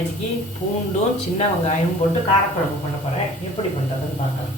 நான் இன்றைக்கி பூண்டும் சின்ன வெங்காயமும் போட்டு காரக்குழம்பு பண்ண போகிறேன். எப்படி பண்ணுறதுன்னு பார்க்கலாம்.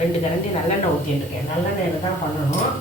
2 கரண்டி நல்லெண்ணெய் ஊற்றிட்டுருக்கேன். நல்லெண்ணெயில் தான் பண்ணணும்.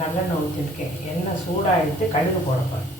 நல்லெண்ணெய் ஊற்றிட்டுருக்கேன். எண்ணெய் சூடாக எடுத்து கடுகு போட போகிறேன்.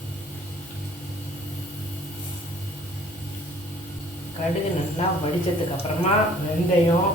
கடுகு நல்லா வடித்ததுக்கு அப்புறமா வெந்தயம்,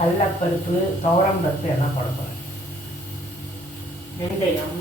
கடலைப்பருப்பு, துவரம் பருப்பு எல்லாம் போட போகிறேன். வெந்தயம்,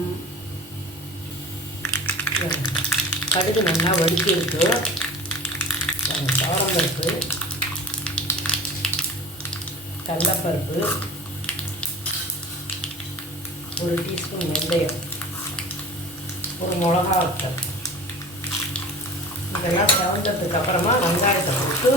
கடுகு நல்லா வடித்து இருக்கு. துவரம் பருப்பு, கடலைப்பருப்பு, 1 டீஸ்பூன் வெந்தயம், 1 மிளகா வத்தல், இதெல்லாம் செவந்ததுக்கு அப்புறமா வெங்காயத்தை போட்டு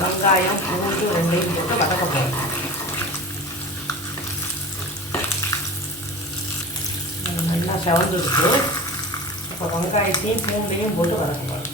வெங்காயம் பூண்டு 2ஐயும் போட்டு வதக்க போகிறோம். நல்லா செவந்துருக்கு. இப்போ வெங்காயத்தையும் பூண்டையும் போட்டு வதக்க போகிறோம்.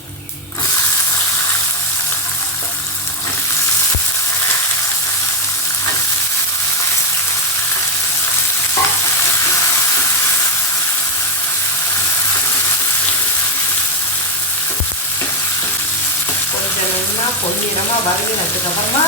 கொஞ்சம் நல்லா பொன்னிறமாக வதங்கினதுக்கப்புறமா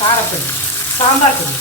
காரப்பொடி, சாம்பார் பொடி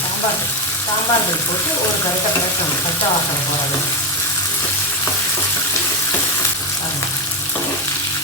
போட்டு ஒரு கரெக்டாக பிரச்சனை பச்சை வாசனை போகிறது.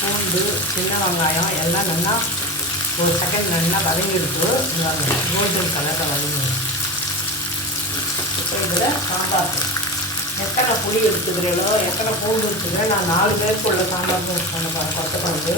பூண்டு, சின்ன வெங்காயம் எல்லாம் நல்லா ஒரு செகண்ட் நல்லா வதங்கிடுத்து. கோல்டன் கலரில் வதங்கிடும். இப்போ இதில் சாம்பார் பொடி எத்தனை புளி எடுத்துக்கிறீங்களோ, எத்தனை பூண்டு எடுத்துக்கிறேன். நான் 4 பேருக்குள்ள சாம்பார் பொடி பண்ண போகிறேன். கொத்தக்குழம்பு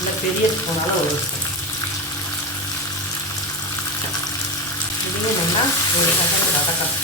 இல்லை பெரிய ஸ்பூனால் 1 ஸ்பூன். இதையும் நல்லா ஒரு செகண்ட் வதக்கலாம்.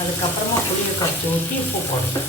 அதுக்கப்புறமா புளியை கரைச்சி ஊற்றி உப்பு போடணும்.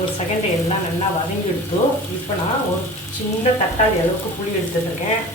ஒரு செகண்ட் எல்லாம் நல்லா வதங்கி எடுத்து இப்போ நான் ஒரு சின்ன தக்காளி அளவுக்கு புளி எடுத்துருக்கேன்.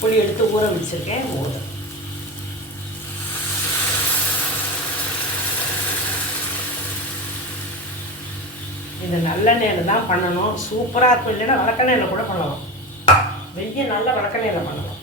புளி எடுத்து ஊற வச்சுருக்கேன். இது நல்லெண்ணெயில் தான் பண்ணணும். சூப்பராக இருக்கும். இல்லைன்னா வழக்கெண்ணெயில் கூட பண்ணலாம். நல்ல வழக்கெண்ணெயில் பண்ணலாம்.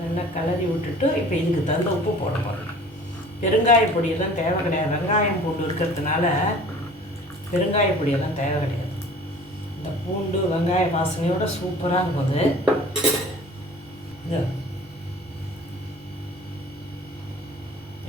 நல்லா கலரி விட்டுட்டு இப்போ இதுக்கு தகுந்த உப்பு போட போகிறோம். பெருங்காய பொடியெல்லாம் தேவை கிடையாது. வெங்காயம் பூண்டு இருக்கிறதுனால பெருங்காய பொடியெல்லாம் தேவை கிடையாது. இந்த பூண்டு வெங்காய வாசனையோட சூப்பராக இருக்கும். இது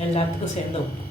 எல்லாத்துக்கும் சேர்ந்த உப்பு.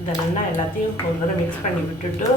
இந்த நல்லா எல்லாத்தையும் ஒரு தடவை மிக்ஸ் பண்ணி விட்டுட்டு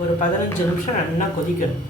ஒரு 15 நிமிஷம் நல்லா கொதிக்கணும்.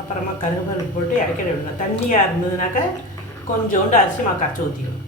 அப்புறமா கருவேப்பிலை போட்டு இறக்கிட விடணும். தண்ணியாக இருந்ததுனாக்க கொஞ்சோண்டு அரிசி மாவு கரைச்சி ஊற்றிக்கணும்.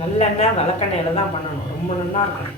நல்லெண்ணெய் வழக்கெண்ணெயில் தான் பண்ணணும். ரொம்ப நல்லா இருக்கும்.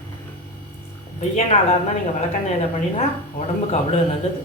வெய்ய நாளாக இருந்தால் நீங்கள் வழக்கெண்ணெயில் பண்ணினா உடம்புக்கு அவ்வளோ நல்லது.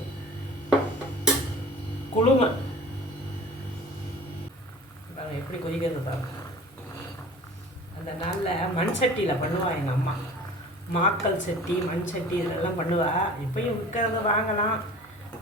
குளுமை எப்படி கொதிக்கிறது பாருங்கள். அந்த நாளில் மண் சட்டியில் பண்ணுவாள் எங்கள் அம்மா. மாக்கல் சட்டி, மண் சட்டி இதெல்லாம் பண்ணுவாள். இப்போயும் விற்கிறத வாங்கலாம்.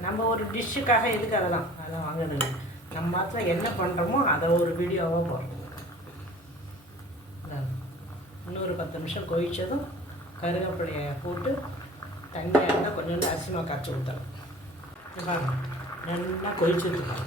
நம்ம ஒரு டிஷ்ஷுக்காக எதுக்கு அதெல்லாம் வாங்குறது. நம்ம மாத்திரம் என்ன பண்ணுறோமோ அதை ஒரு வீடியோவாக போடுறோம். இன்னொரு 10 நிமிஷம் கொதிச்சதும் கருவேப்பிலையை போட்டு தண்ணியாக இருந்தால் கொஞ்சோண்டு அரிசி மாவு கரைச்சி ஊற்றலாம். நல்லா கொதிச்சுருக்கோம்.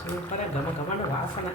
சூப்பராக கமன்னு வாசனை.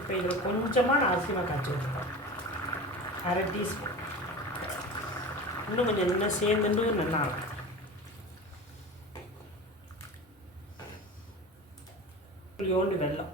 இப்போ இதில் கொஞ்சமாக நான் அரிசி மாவு காய்ச்சி வச்சுருக்கேன். 1/2 டீஸ்பூன். இன்னும் கொஞ்சம் நல்லா சேர்ந்துட்டு நல்லா இருக்கும். கொஞ்சோண்டு வெல்லம்.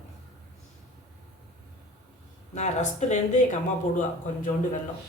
நான் ரசத்துலேருந்து எங்கள் அம்மா போடுவா கொஞ்சோண்டு வெல்லம்.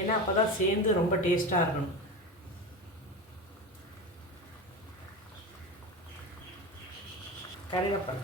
ஏன்னா அப்போ தான் சேர்ந்து ரொம்ப டேஸ்ட்டாக இருக்கணும். கறிவேப்பிலை,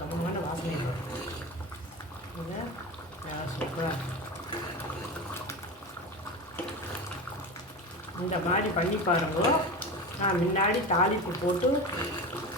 கம்மமான வாசனை சூப்பராக. இந்த மாதிரி பண்ணி பாருங்க. நான் முன்னாடி தாளிப்பு போட்டு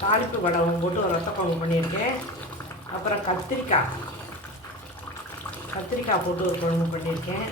தாளிப்பு வடகம் போட்டு ஒரு ரசக்குழம்பு பண்ணியிருக்கேன். அப்புறம் கத்திரிக்காய் போட்டு ஒரு குழம்பு பண்ணியிருக்கேன்.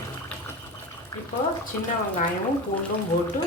இப்போது சின்ன வெங்காயமும் பூண்டும் போட்டு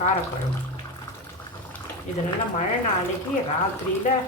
காரக்குழம்பு. இது நல்லா மழை நாளைக்கு ராத்திரியில்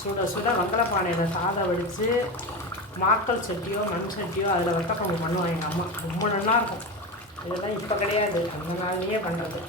சுட சுட வத்தலை பானையில் சாதம் வடித்து மாக்கல் சட்டியோ மண் சட்டியோ அதில் வத்தக்குழம்பு பண்ணுவாங்க எங்கள் அம்மா. ரொம்ப நல்லாயிருக்கும். இதெல்லாம் இப்போ கிடையாது, அந்த நாள்லேயே பண்ணுறது.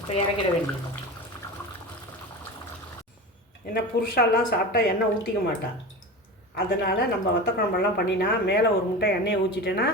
இப்போ இறக்கிட வேண்டியது. என்ன புருஷாலாம் சாப்பிட்டா எண்ணெய் ஊற்றிக்க மாட்டான். அதனால் நம்ம வத்தக்குழம்பெல்லாம் பண்ணினா மேலே ஒரு முட்டை எண்ணெயை ஊற்றிட்டேன்னா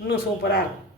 இன்னும் சூப்பராக இருக்கும்.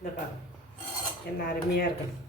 இந்த பாருங்க என்ன அருமையாக இருக்கணும்.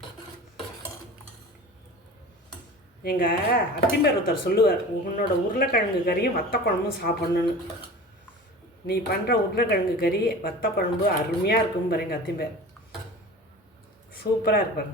எங்கள் அத்திம்பேர் ஒருத்தர் சொல்லுவார், உன்னோட உருளைக்கிழங்கு கறியும் வத்தக்குழம்பும் சாப்பிட்ணுன்னு. நீ பண்ணுற உருளைக்கிழங்கு கறி வத்தக்குழம்பு அருமையாக இருக்கும் பாரு எங்கள் அத்திம்பேர். சூப்பராக இருப்பார்.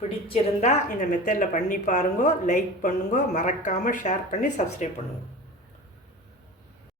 பிடிச்சிருந்தா இந்த மெத்தடில் பண்ணி பாருங்க. லைக் பண்ணுங்க, மறக்காமல் ஷேர் பண்ணி சப்ஸ்கிரைப் பண்ணுங்க.